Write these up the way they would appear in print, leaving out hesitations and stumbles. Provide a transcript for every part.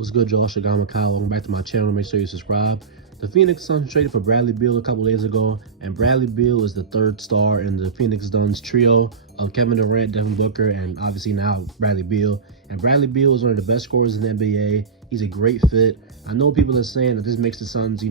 What's good, y'all? Shagama Kyle. Welcome back to my channel. Make sure you subscribe. The Phoenix Suns traded for Bradley Beal a couple days ago, and Bradley Beal is the third star in the Phoenix Suns trio of Kevin Durant, Devin Booker, and obviously now Bradley Beal. And Bradley Beal is one of the best scorers in the NBA. He's a great fit. I know people are saying that this makes the Suns,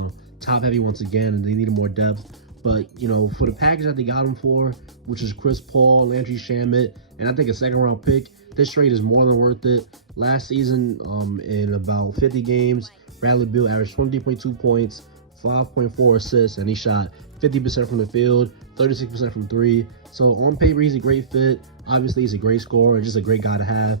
top heavy once again, and they need more depth. But, for the package that they got him for, which is Chris Paul, Landry Shamet, and I think a second-round pick, this trade is more than worth it. Last season, in about 50 games, Bradley Beal averaged 20.2 points, 5.4 assists, and he shot 50% from the field, 36% from three. So on paper, he's a great fit. Obviously, he's a great scorer and just a great guy to have,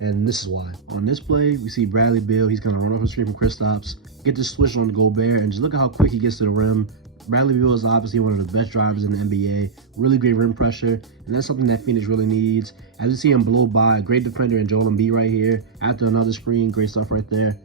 and this is why. On this play, we see Bradley Beal. He's going to run off the screen from Kristaps, get the switch on Gobert, and just look at how quick he gets to the rim. Bradley Beal is obviously one of the best drivers in the NBA. Really great rim pressure, and that's something that Phoenix really needs. As you see him blow by, a great defender in Joel Embiid right here. After another screen, great stuff right there.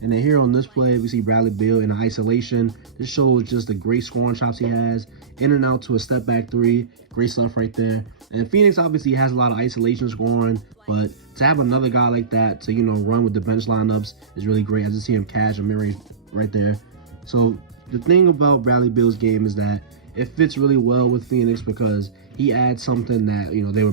And then here on this play, we see Bradley Beal in isolation. This shows just the great scoring chops he has. In and out to a step back three. Great stuff right there. And Phoenix obviously has a lot of isolation scoring, but to have another guy like that to, run with the bench lineups is really great. As you see him catch a mid-range right there. So the thing about Bradley Beal's game is that it fits really well with Phoenix because he adds something that, they were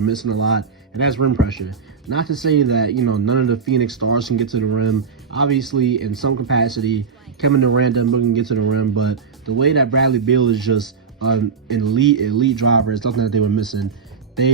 missing a lot, and that's rim pressure. Not to say that, none of the Phoenix stars can get to the rim. Obviously, in some capacity, Kevin Durant can get to the rim, but the way that Bradley Beal is just an elite driver is something that they were missing.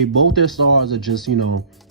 Both their stars are just,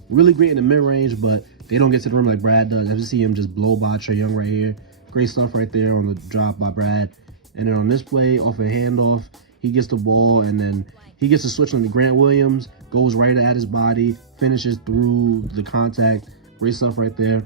really great in the mid-range, but they don't get to the rim like Brad does. I just see him just blow by Trae Young right here. Great stuff right there on the drop by Brad. And then on this play, off a handoff, he gets the ball, and then he gets a switch on the Grant Williams, goes right at his body, finishes through the contact. Great stuff right there.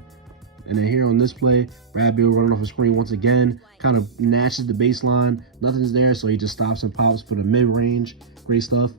And then here on this play, Brad Beal running off a screen once again, kind of gnashes the baseline. Nothing's there, so he just stops and pops for the mid-range. Great stuff.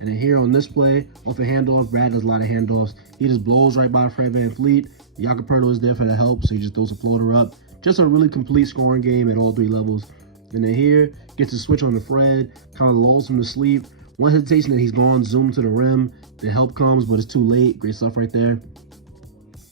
And then here on this play, off a handoff, Brad does a lot of handoffs. He just blows right by Fred VanVleet. Jakob is there for the help, so he just throws a floater up. Just a really complete scoring game at all three levels. And then here, gets a switch on the Fred, kind of lulls him to sleep. One hesitation and he's gone, zoom to the rim. The help comes, but it's too late. Great stuff right there.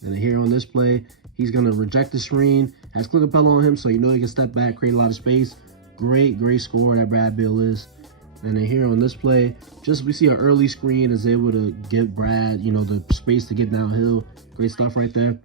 And then here on this play, he's going to reject the screen. Has Clint Capella on him, so he can step back, create a lot of space. Great score that Brad Beal is. And then here on this play, we see an early screen is able to give Brad, the space to get downhill. Great stuff right there.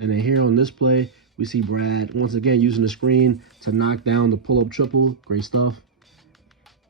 And then here on this play, we see Brad, once again, using the screen to knock down the pull-up triple. Great stuff.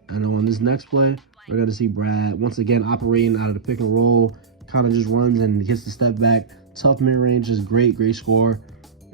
And on this next play, we're going to see Brad, once again, operating out of the pick and roll. Kind of just runs and hits the step back. Tough mid-range, just great score.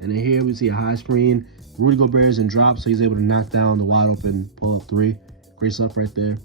And then here we see a high screen. Rudy Gobert is in drop, so he's able to knock down the wide-open pull-up three. Great stuff right there.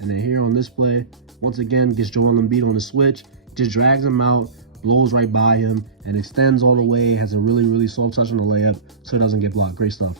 And then here on this play, once again, gets Joel Embiid on the switch. Just drags him out, blows right by him, and extends all the way. Has a really soft touch on the layup, so it doesn't get blocked. Great stuff.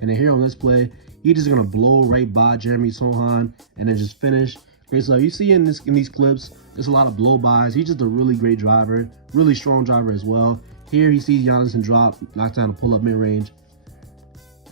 And then here on this play, he's just gonna blow right by Jeremy Sohan and then just finish. Great stuff. You see in these clips, there's a lot of blow-bys. He's just a really great driver, really strong driver as well. Here he sees Giannis in drop, knocks down a pull-up mid-range.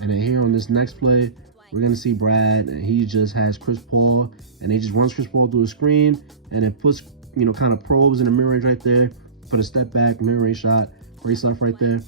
And then here on this next play, we're gonna see Brad, and he just has Chris Paul, and he just runs Chris Paul through the screen, and it puts, kind of probes in the mid-range right there for the step back mid-range shot. Great stuff right there.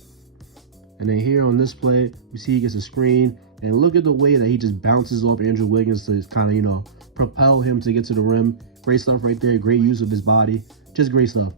And then here on this play, we see he gets a screen, and look at the way that he just bounces off Andrew Wiggins to kind of, propel him to get to the rim. Great stuff right there. Great use of his body. Just great stuff.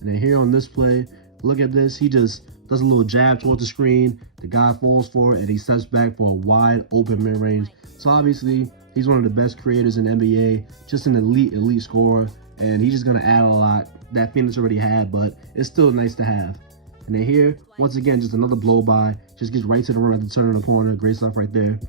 And then here on this play, look at this. He just does a little jab towards the screen. The guy falls for it, and he steps back for a wide open mid-range. So obviously, he's one of the best creators in the NBA. Just an elite scorer, and he's just going to add a lot that Phoenix already had, but it's still nice to have. And then here, once again, just another blow-by. Just gets right to the rim at the turn of the corner. Great stuff right there.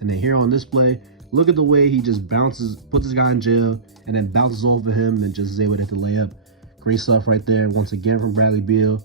And then here on this play, look at the way he just bounces, puts this guy in jail, and then bounces over him and just is able to hit the layup. Great stuff right there, once again from Bradley Beal.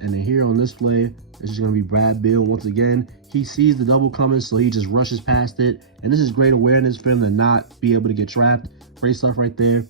And then here on this play, it's just going to be Brad Beal. Once again, he sees the double coming, so he just rushes past it. And this is great awareness for him to not be able to get trapped. Great stuff right there.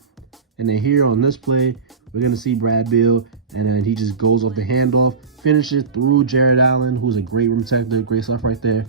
And then here on this play, we're going to see Brad Beal, and then he just goes off the handoff, finishes through Jared Allen, who's a great rim protector. Great stuff right there.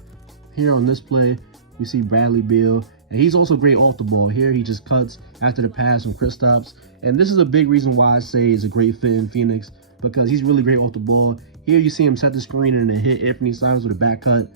Here on this play, we see Bradley Beal, And he's also great off the ball. Here he just cuts after the pass from Kristaps. And this is a big reason why I say he's a great fit in Phoenix, because he's really great off the ball. Here you see him set the screen and then hit Anthony Simons with a back cut.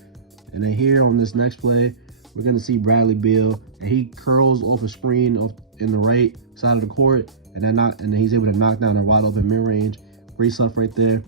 And then here on this next play, we're going to see Bradley Beal, and he curls off a screen in the right side of the court, and then he's able to knock down a wide open mid-range. Great stuff right there.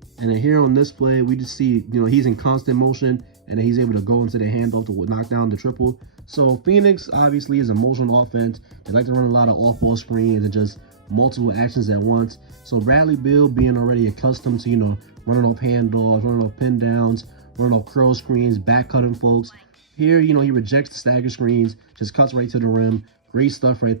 And then here on this play, we just see, he's in constant motion, and then he's able to go into the handoff to knock down the triple. So Phoenix obviously is a motion offense. They like to run a lot of off-ball screens and just multiple actions at once. So Bradley Beal, being already accustomed to, running off handoffs, running off pin downs, running off curl screens, back cutting folks. Here, he rejects the stagger screens, just cuts right to the rim. Great stuff right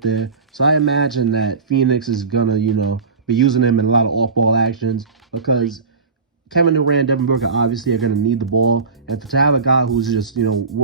there. So I imagine that Phoenix is gonna, be using him in a lot of off-ball actions, because Kevin Durant, Devin Booker obviously are gonna need the ball, and to have a guy who's just,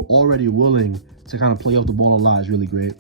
already willing to kind of play off the ball a lot is really great.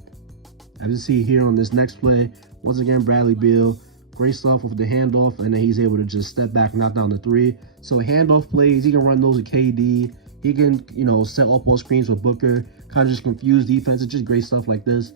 As you see here on this next play, once again, Bradley Beal, great stuff with the handoff, and then he's able to just step back and knock down the three. So handoff plays, he can run those with KD. He can, set off-ball screens with Booker, kind of just confuse defense. It's just great stuff like this.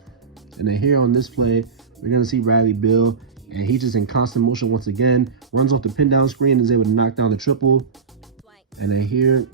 And then here on this play, we're going to see Bradley Beal, and he's just in constant motion once again. Runs off the pin-down screen and is able to knock down the triple. And then here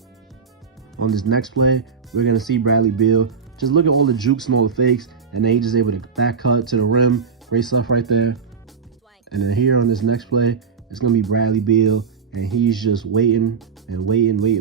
on this next play, we're going to see Bradley Beal. Just look at all the jukes and all the fakes, and then he's just able to back cut to the rim. Great stuff right there. And then here on this next play, it's going to be Bradley Beal, and he's just waiting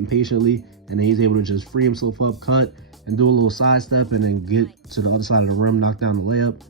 patiently. And then he's able to just free himself up, cut, and do a little sidestep, and then get to the other side of the rim, knock down the layup.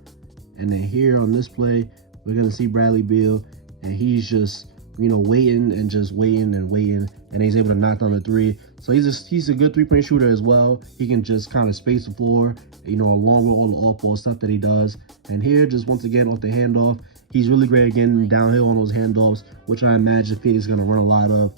And then here on this play, we're going to see Bradley Beal, and he's just, waiting, and he's able to knock down the three. So he's a good three-point shooter as well. He can just kind of space the floor, along with all the off-ball stuff that he does. And here, just once again, off the handoff, he's really great at getting downhill on those handoffs, which I imagine Phoenix is going to run a lot of.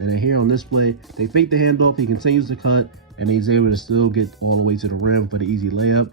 And then here on this play, they fake the handoff, he continues to cut, and he's able to still get all the way to the rim for the easy layup.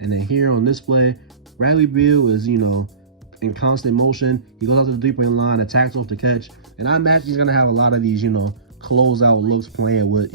And then here on this play, Bradley Beal is, in constant motion. He goes out to the three-point line, attacks off the catch, and I imagine he's going to have a lot of these, closeout looks playing with,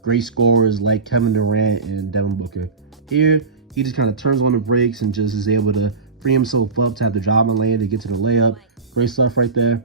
great scorers like Kevin Durant and Devin Booker. Here, he just kind of turns on the brakes and just is able to free himself up to have the driving lane to get to the layup. Great stuff right there.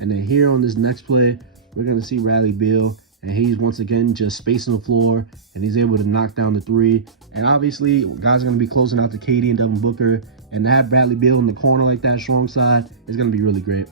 And then here on this next play, we're going to see Bradley Beal, and he's once again just spacing the floor, and he's able to knock down the three. And obviously, guys are going to be closing out to KD and Devin Booker, and to have Bradley Beal in the corner like that, strong side, is going to be really great.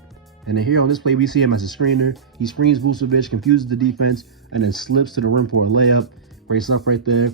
And then here on this play, we see him as a screener. He screens Vucevic, confuses the defense, and then slips to the rim for a layup. Great stuff right there.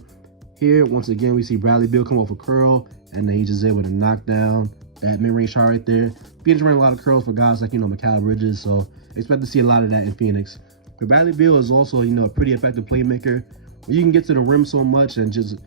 Here, once again, we see Bradley Beal come off a curl, and then he's just able to knock down that mid-range shot right there. Phoenix running a lot of curls for guys like, Mikal Bridges, so expect to see a lot of that in Phoenix. But Bradley Beal is also, a pretty effective playmaker. Where you can get to the rim so much and just,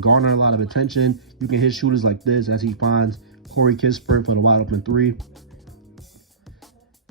garner a lot of attention. You can hit shooters like this as he finds Corey Kispert for the wide open three.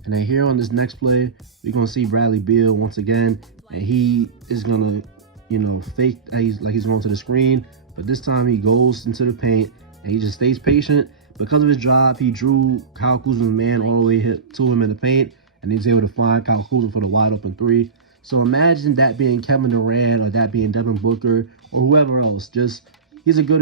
And then here on this next play, we're going to see Bradley Beal once again, and he is going to, fake he's going to the screen, but this time he goes into the paint, and he just stays patient. Because of his drive, he drew Kyle Kuzma's man all the way to him in the paint, and he's able to find Kyle Kuzma for the wide open three. So imagine that being Kevin Durant or that being Devin Booker or whoever else. Just, he's a good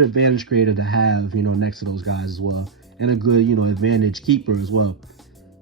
advantage creator to have, next to those guys as well, and a good, advantage keeper as well.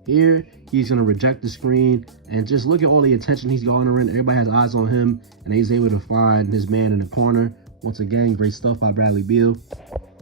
Here, he's going to reject the screen, and just look at all the attention he's garnering. Everybody has eyes on him, and he's able to find his man in the corner. Once again, great stuff by Bradley Beal.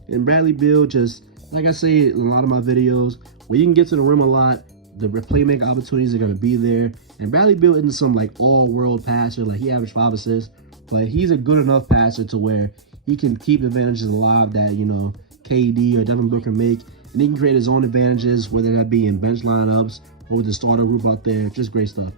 And Bradley Beal just, like I say in a lot of my videos, when you can get to the rim a lot, the playmaking opportunities are going to be there. And Bradley Beal isn't some all-world passer, he averaged 5 assists, but he's a good enough passer to where he can keep advantages alive that, KD or Devin Booker make, and he can create his own advantages, whether that be in bench lineups or with the starter group out there. Just great stuff.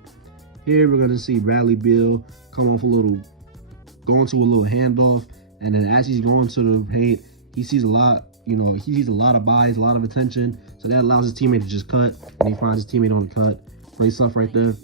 Here we're going to see Bradley Beal come off going to a little handoff, and then as he's going to the paint, he sees a lot. He sees a lot of buys, a lot of attention, so that allows his teammate to just cut, and he finds his teammate on the cut. Great stuff right there.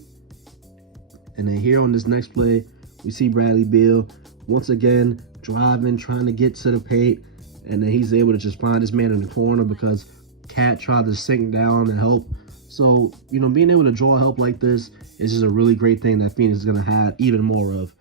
And then here on this next play, we see Bradley Beal once again driving, trying to get to the paint, and then he's able to just find his man in the corner because Cat tried to sink down and help. So, being able to draw help like this is just a really great thing that Phoenix is going to have even more of,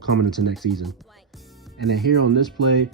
coming into next season. And then here on this play,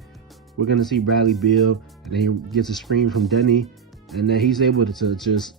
we're gonna see Bradley Beal, and then he gets a screen from Denny, and then he's able to just,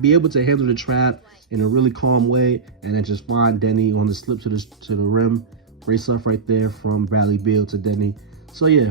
be able to handle the trap in a really calm way, and then just find Denny on the slip to the rim. Great stuff right there from Bradley Beal to Denny. So yeah,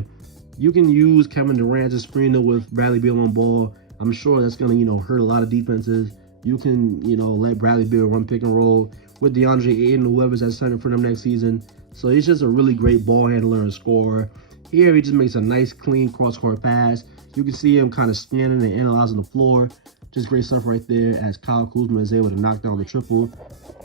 you can use Kevin Durant as a screener with Bradley Beal on ball. I'm sure that's gonna, hurt a lot of defenses. You can, let Bradley Beal run pick and roll with DeAndre Ayton, whoever's at center for them next season. So he's just a really great ball handler and scorer. Here he just makes a nice, clean cross-court pass. You can see him kind of scanning and analyzing the floor. Just great stuff right there as Kyle Kuzma is able to knock down the triple.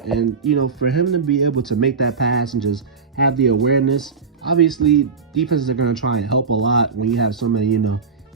And, for him to be able to make that pass and just have the awareness, obviously defenses are going to try and help a lot when you have so many,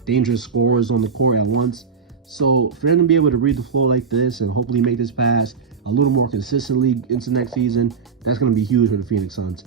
dangerous scorers on the court at once. So for him to be able to read the floor like this and hopefully make this pass a little more consistently into next season, that's going to be huge for the Phoenix Suns.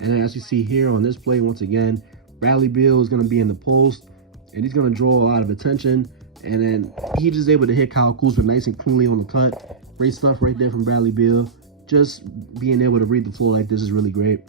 And as you see here on this play, once again, Bradley Beal is going to be in the post, and he's going to draw a lot of attention. And then he's just able to hit Kyle Kuzma nice and cleanly on the cut. Great stuff right there from Bradley Beal. Just being able to read the floor like this is really great.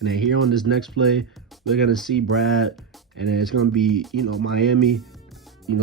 And then here on this next play, we're going to see Brad, and then it's going to be, Miami,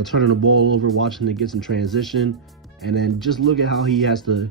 turning the ball over, watching it get some transition. And then just look at how he has to,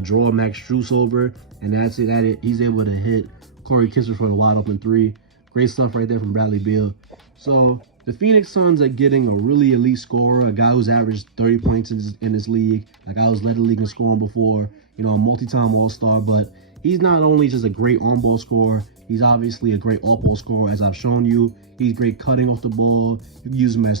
draw Max Strus over. And that's it. At it, he's able to hit Corey Kispert for the wide open three. Great stuff right there from Bradley Beal. So the Phoenix Suns are getting a really elite scorer, a guy who's averaged 30 points in this league, a guy who's led the league in scoring before, a multi-time All-Star. But he's not only just a great on-ball scorer, he's obviously a great off-ball scorer, as I've shown you. He's great cutting off the ball. You can use him as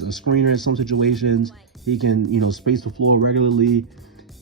a screener in some situations. He can, space the floor regularly.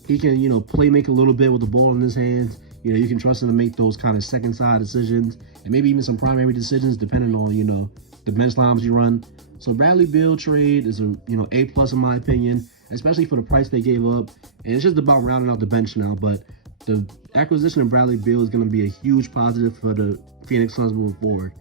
He can, play make a little bit with the ball in his hands. You can trust him to make those kind of second-side decisions and maybe even some primary decisions depending on, the bench lines you run. So Bradley Beal trade is a, A+ in my opinion, especially for the price they gave up. And it's just about rounding out the bench now. But the acquisition of Bradley Beal is going to be a huge positive for the Phoenix Suns moving forward.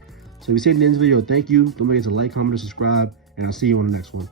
So if you see the end of the video, thank you. Don't forget to like, comment, and subscribe. And I'll see you on the next one.